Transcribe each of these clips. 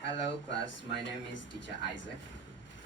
Hello class, my name is teacher Isaac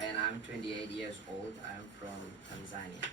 and I'm 28 years old. I'm from Tanzania.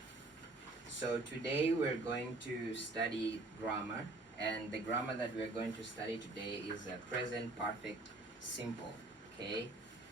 So today we're going to study grammar, and the grammar that we're going to study today is present perfect simple. Okay,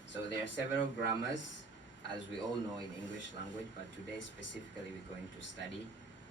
so there are several grammars as we all know in English language, but today specifically we're going to study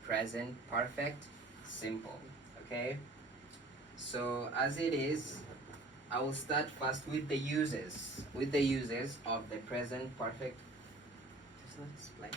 present perfect simple. Okay, so as it is, I will start first with the uses. With the uses of the present perfect. Does not display.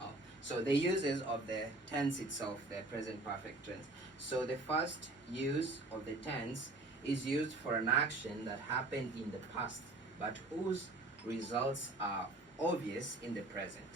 Oh, so the uses of the tense itself, the present perfect tense. So the first use of the tense is used for an action that happened in the past, but whose results are obvious in the present.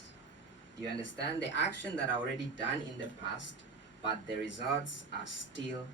Do you understand? The action that are already done in the past, but the results are still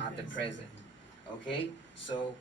at the present. Okay, so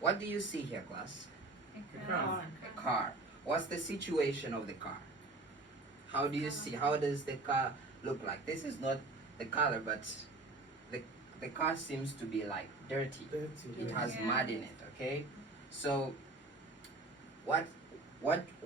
what do you see here, class? A car. A car. What's the situation of the car? How do you see? How does the car look like? This is not the color, but the, the car seems to be like dirty. It has mud in it, okay? So what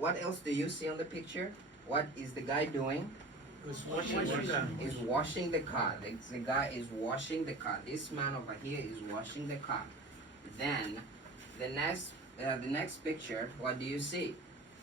else do you see on the picture? What is the guy doing? He's washing. Is washing the car. The guy is washing the car. This man over here is washing the car. Then the next picture, what do you see?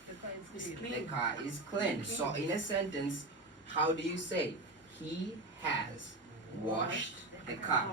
The car is clean. So in a sentence, how do you say? He has washed the car.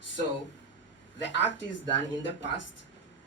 So the act is done in the past,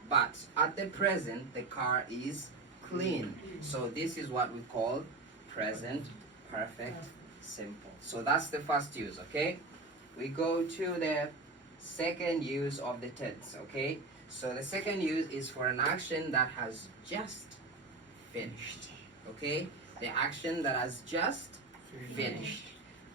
but at the present the car is clean. So this is what we call present perfect simple. So that's the first use, okay? We go to the second use of the tense, okay? So the second use is for an action that has just finished, okay? The action that has just finished.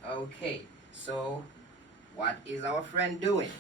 Okay, so what is our friend doing?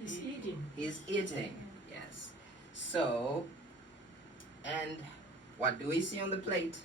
He's eating. He's eating, yes. So, and what do we see on the plate?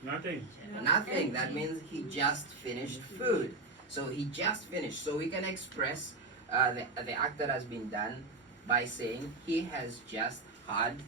Nothing. Nothing. That means he just finished food. So he just finished. So we can express the act that has been done by saying he has just had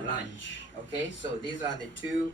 lunch. Okay, so these are the two,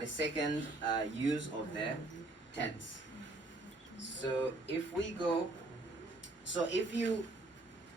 the second use of the tense. So if we go, so if you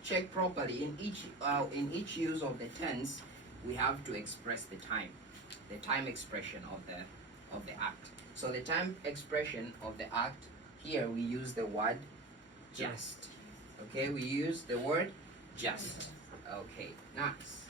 check properly in each use of the tense, we have to express the time expression of the act. So the time expression of the act, here we use the word just. Okay, we use the word just. Okay, nice.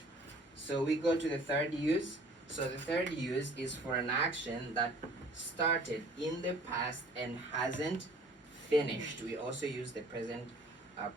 So we go to the third use. So the third use is for an action that started in the past and hasn't finished. We also use the present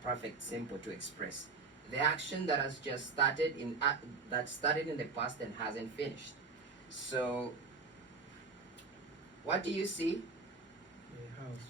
perfect simple to express the action that has just started in the past and hasn't finished. So what do you see?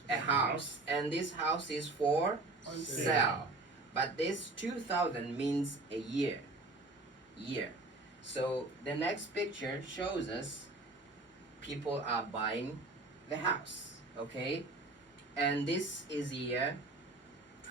A house. And this house is for sale. But this 2000 means a year. So the next picture shows us people are buying the house. Okay? And this is year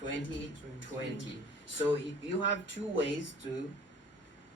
2020. So you have two ways to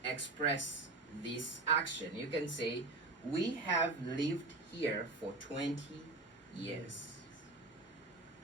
express this action. You can say, we have lived here for 20 years.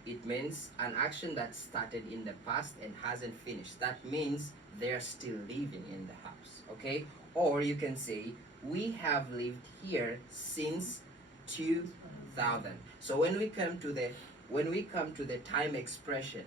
It means an action that started in the past and hasn't finished. That means they're still living in the house, okay? Or you can say, we have lived here since 2000. So when we come to the time expression,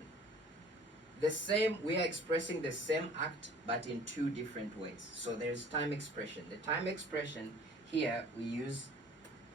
we are expressing the same act but in two different ways. So there's time expression. The time expression here we use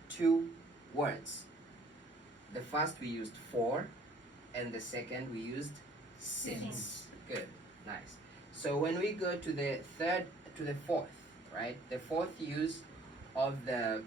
two words. The first we used for, and the second we used since. Good, nice. So when we go to the fourth, right? The fourth use of the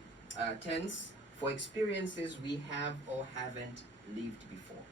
tense for experiences we have or haven't lived before.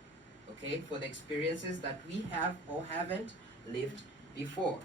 Okay, for the experiences that we have or haven't lived before.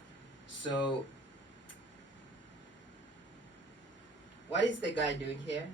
So what is the guy doing here?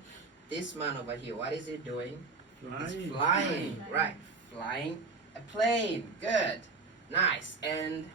This man over here, what is he doing? He's flying, right? Flying a plane. Good, nice. And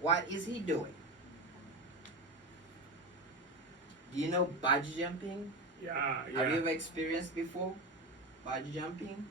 what is he doing? Do you know bungee jumping? Yeah, Have you yeah. ever experienced before bungee jumping?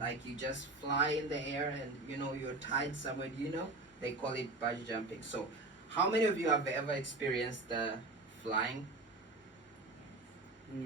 Like you just fly in the air and you know you're tied somewhere. Do you know? They call it bungee jumping. So, how many of you have ever experienced the flying?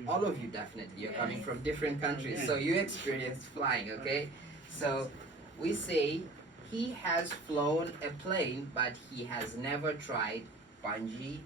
All of you definitely. You're coming from different countries, so you experienced flying, okay? So, we say he has flown a plane, but he has never tried bungee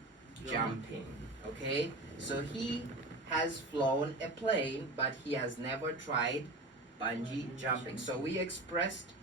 jumping, okay? So, he has flown a plane, but he has never tried bungee jumping. So, we expressed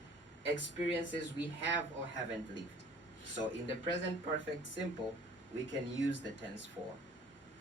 experiences we have or haven't lived. So, in the present perfect simple, we can use the tense for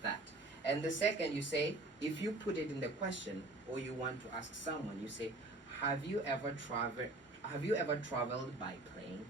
that. And the second, you say, if you put it in the question or you want to ask someone, you say, have you ever traveled? Have you ever traveled by plane?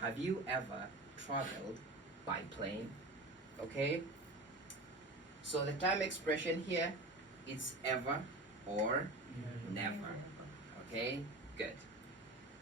Have you ever traveled by plane? Okay. So the time expression here, it's ever or never. Okay. Good.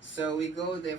So we go the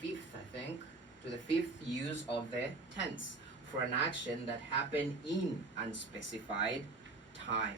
fifth, I think, to the fifth use of the tense for an action that happened in unspecified time.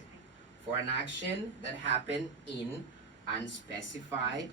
For an action that happened in unspecified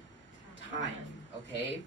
time. Okay?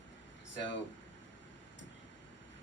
So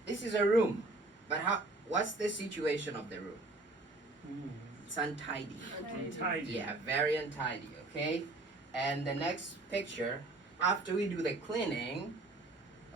this is a room. But what's the situation of the room? It's untidy. Untidy. Yeah, very untidy, okay? And the next picture, after we do the cleaning,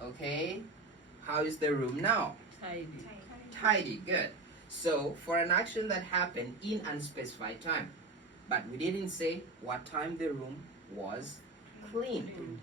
okay, how is the room now? Tidy, good. So, for an action that happened in unspecified time, but we didn't say what time the room was cleaned.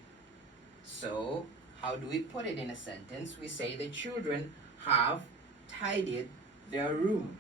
So, how do we put it in a sentence? We say the children have tidied their room.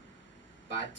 But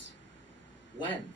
when?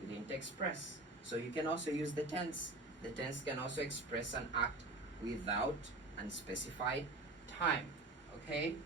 We didn't express. So, you can also use the tense. The tense can also express an act without unspecified time. Okay?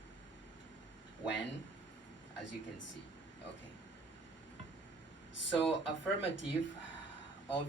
When, as you can see. Okay. So affirmative on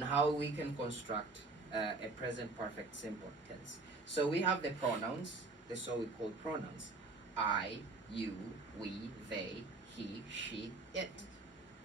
how we can construct a present perfect simple tense. So we have the pronouns. That's what we call pronouns. I, you, we, they, he, she, it.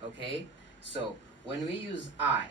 Okay. So when we use I,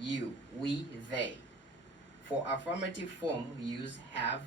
you, we, they. For affirmative form, we use have,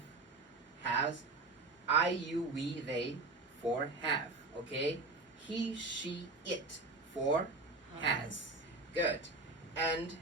has, I, you, we, they for have. Okay? He, she, it for has. Good. And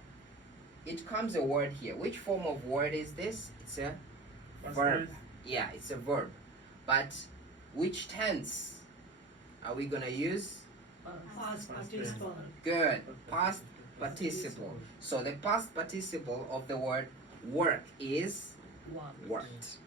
it comes a word here. Which form of word is this? It's a verb. Yeah, it's a verb. But which tense are we going to use? Past participle. Good. Past participle. So the past participle of the word work is worked.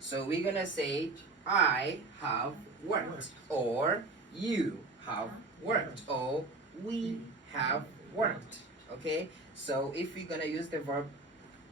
So we're gonna say I have worked, or you have worked, or we have worked. Okay? So if we're gonna use the verb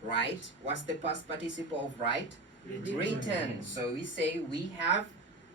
write, what's the past participle of write? Written. So we say we have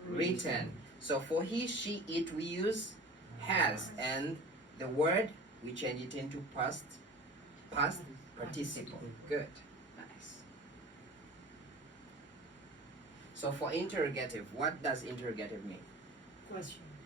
written. So for he, she, it, we use has, and the word we change it into past participle. Good. Nice. So for interrogative, what does interrogative mean?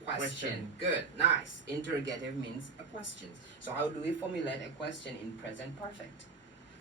Question. Good. Nice. Interrogative means a question. So how do we formulate a question in present perfect?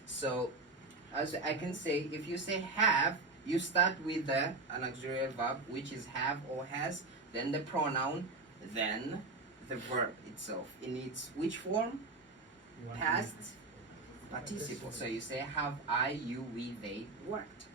So as I can say, if you say have, you start with an auxiliary verb, which is have or has, then the pronoun, then the verb itself. In its which form? Past participle. So you say have I, you, we, they worked.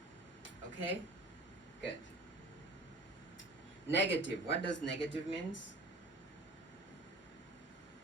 Okay? Good. Negative. What does negative means?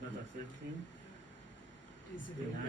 Not accepting.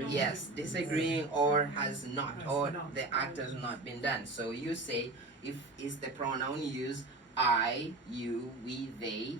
Yes, disagreeing or has not, or the act has not been done. So you say, if is the pronoun used I, you, we, they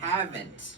haven't.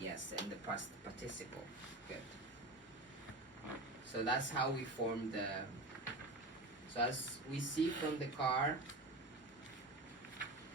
Yes, and the past participle. Good. So that's how we form the. So as we see from the car.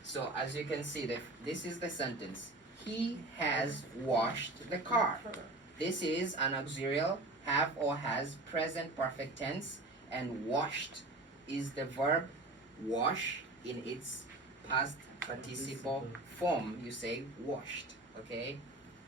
So as you can see, this is the sentence. He has washed the car. This is an auxiliary have or has present perfect tense, and washed is the verb wash in its past participle form, you say washed. Okay?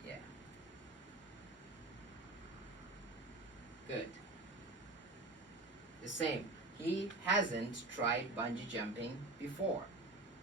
Yeah. Good. The same. He hasn't tried bungee jumping before.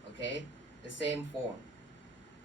Okay? The same form.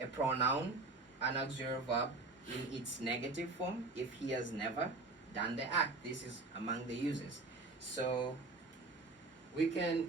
A pronoun, an auxiliary verb in its negative form if he has never done the act. This is among the uses. So we can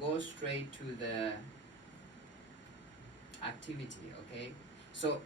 go straight to the activity. Okay? So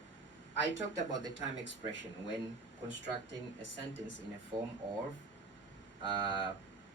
I talked about the time expression when constructing a sentence in a form of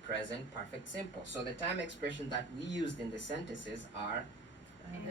present perfect simple. So the time expression that we used in the sentences are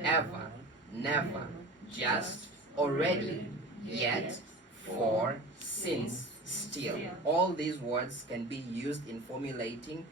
ever, never, just, already, yet, for, since, still. All these words can be used in formulating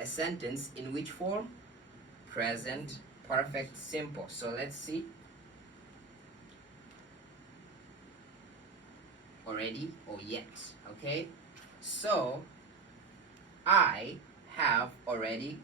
a sentence in which form? Present perfect simple. So let's see. Already or yet. Okay? So I have already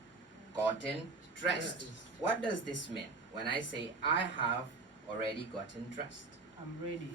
gotten dressed. What does this mean? When I say I have already gotten dressed, I'm ready.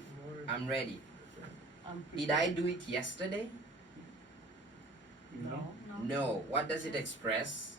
I'm ready. I'm Did I do it yesterday? No. No. What does it express?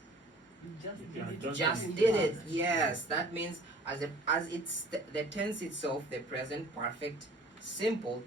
Just Yeah, did it. Just did it. Yes, that means as it's the tense itself, the present perfect simple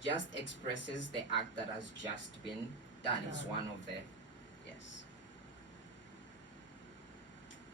just expresses the act that has just been done. It's one of the yes.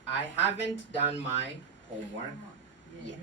I haven't done my homework yet.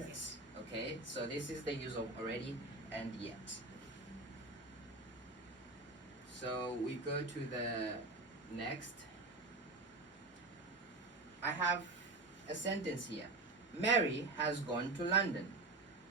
Okay, so this is the use of already and yet. So we go to the next. I have a sentence here. Mary has gone to London.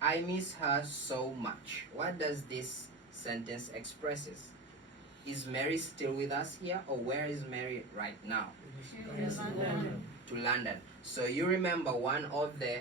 I miss her so much. What does this sentence expresses? Is Mary still with us here, or where is Mary right now? Yes, London. To London. So you remember one of the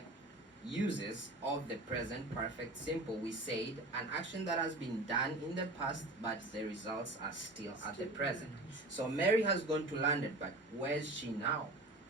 uses of the present perfect simple, we said an action that has been done in the past but the results are still at the present. So Mary has gone to London, but where is she now?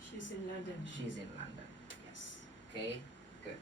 She's in London. She's in London. Yes. Okay, good.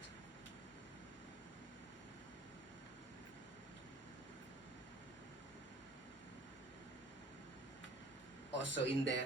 Also in the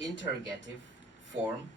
interrogative form,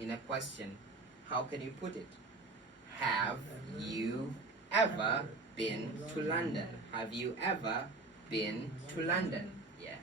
in a question, how can you put it? Have you ever been to London? Have you ever been to London? Yeah.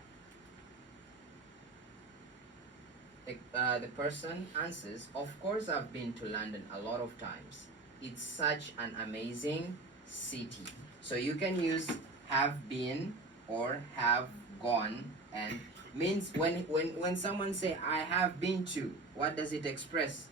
The person answers, of course I've been to London a lot of times. It's such an amazing city. So you can use have been or have gone, and means when someone say I have been to, what does it express?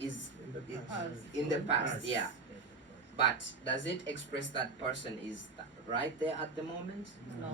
Is in the past, yeah. But does it express that person is right there at the moment?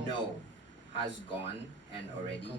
No. Has gone and already.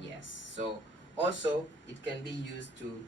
Yes. So also it can be used to,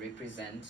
represent.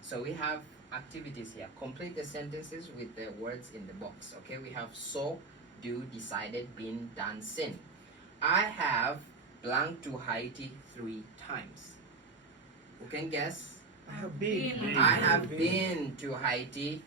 So we have activities here. Complete the sentences with the words in the box. Okay, we have saw, do, decided, been, done, seen. I have blank to Haiti 3 times. Who can guess? I have been. I have been to Haiti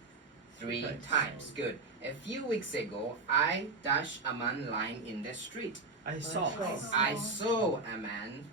3 times. Good. A few weeks ago, I dashed a man lying in the street. I saw. I saw a man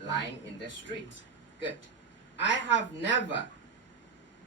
lying in the street. Good. I have never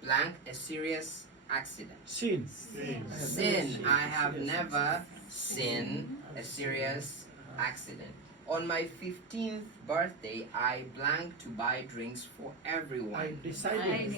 blank a serious accident. Seen. Sin. I have never seen a serious accident. On my 15th birthday, I blanked to buy drinks for everyone.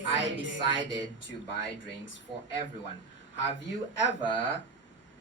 I decided to buy drinks for everyone. Have you ever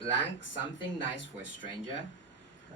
blanked something nice for a stranger?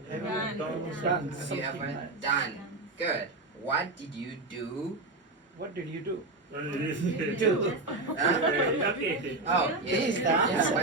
Have Done. done Have you ever something? done? Good. What did you do? What did you do? Do. Huh? Okay. Oh, yeah. This is the answer.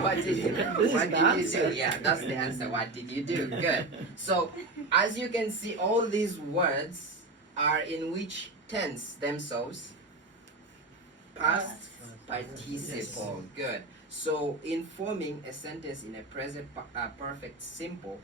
What did you This is what the did you answer. do? Yeah, that's the answer. What did you do? Good. So, as you can see, all these words are in which tense themselves? Past participle. Good. So, in forming a sentence in a present perfect simple,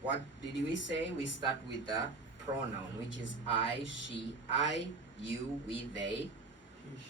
what did we say? We start with the pronoun, which is I, she, I, you, we, they.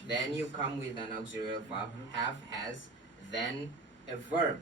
Then you come with an auxiliary verb, have, has, then a verb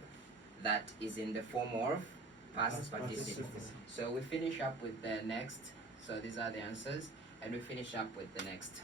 that is in the form of past participle. So we finish up with the next. So these are the answers, and we finish up with the next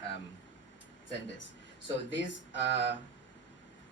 sentence. So these are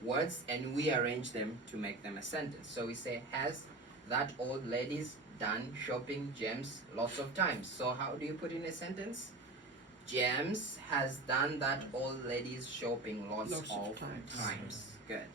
words, and we arrange them to make them a sentence. So we say, has that old lady's done shopping James lots of times. So how do you put in a sentence? James has done that old lady's shopping lots of times. Good.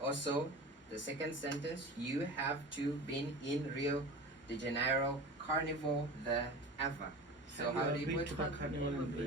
Also, the second sentence, you have to been in Rio de Janeiro Carnival the ever. So how do you put?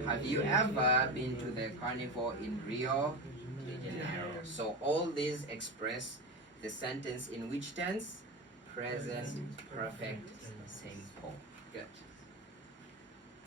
Have you ever been to the carnival in Rio de Janeiro? So all these express the sentence in which tense? Present perfect simple. Good.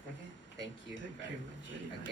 Okay. Thank you Thank very you. much. Very Okay.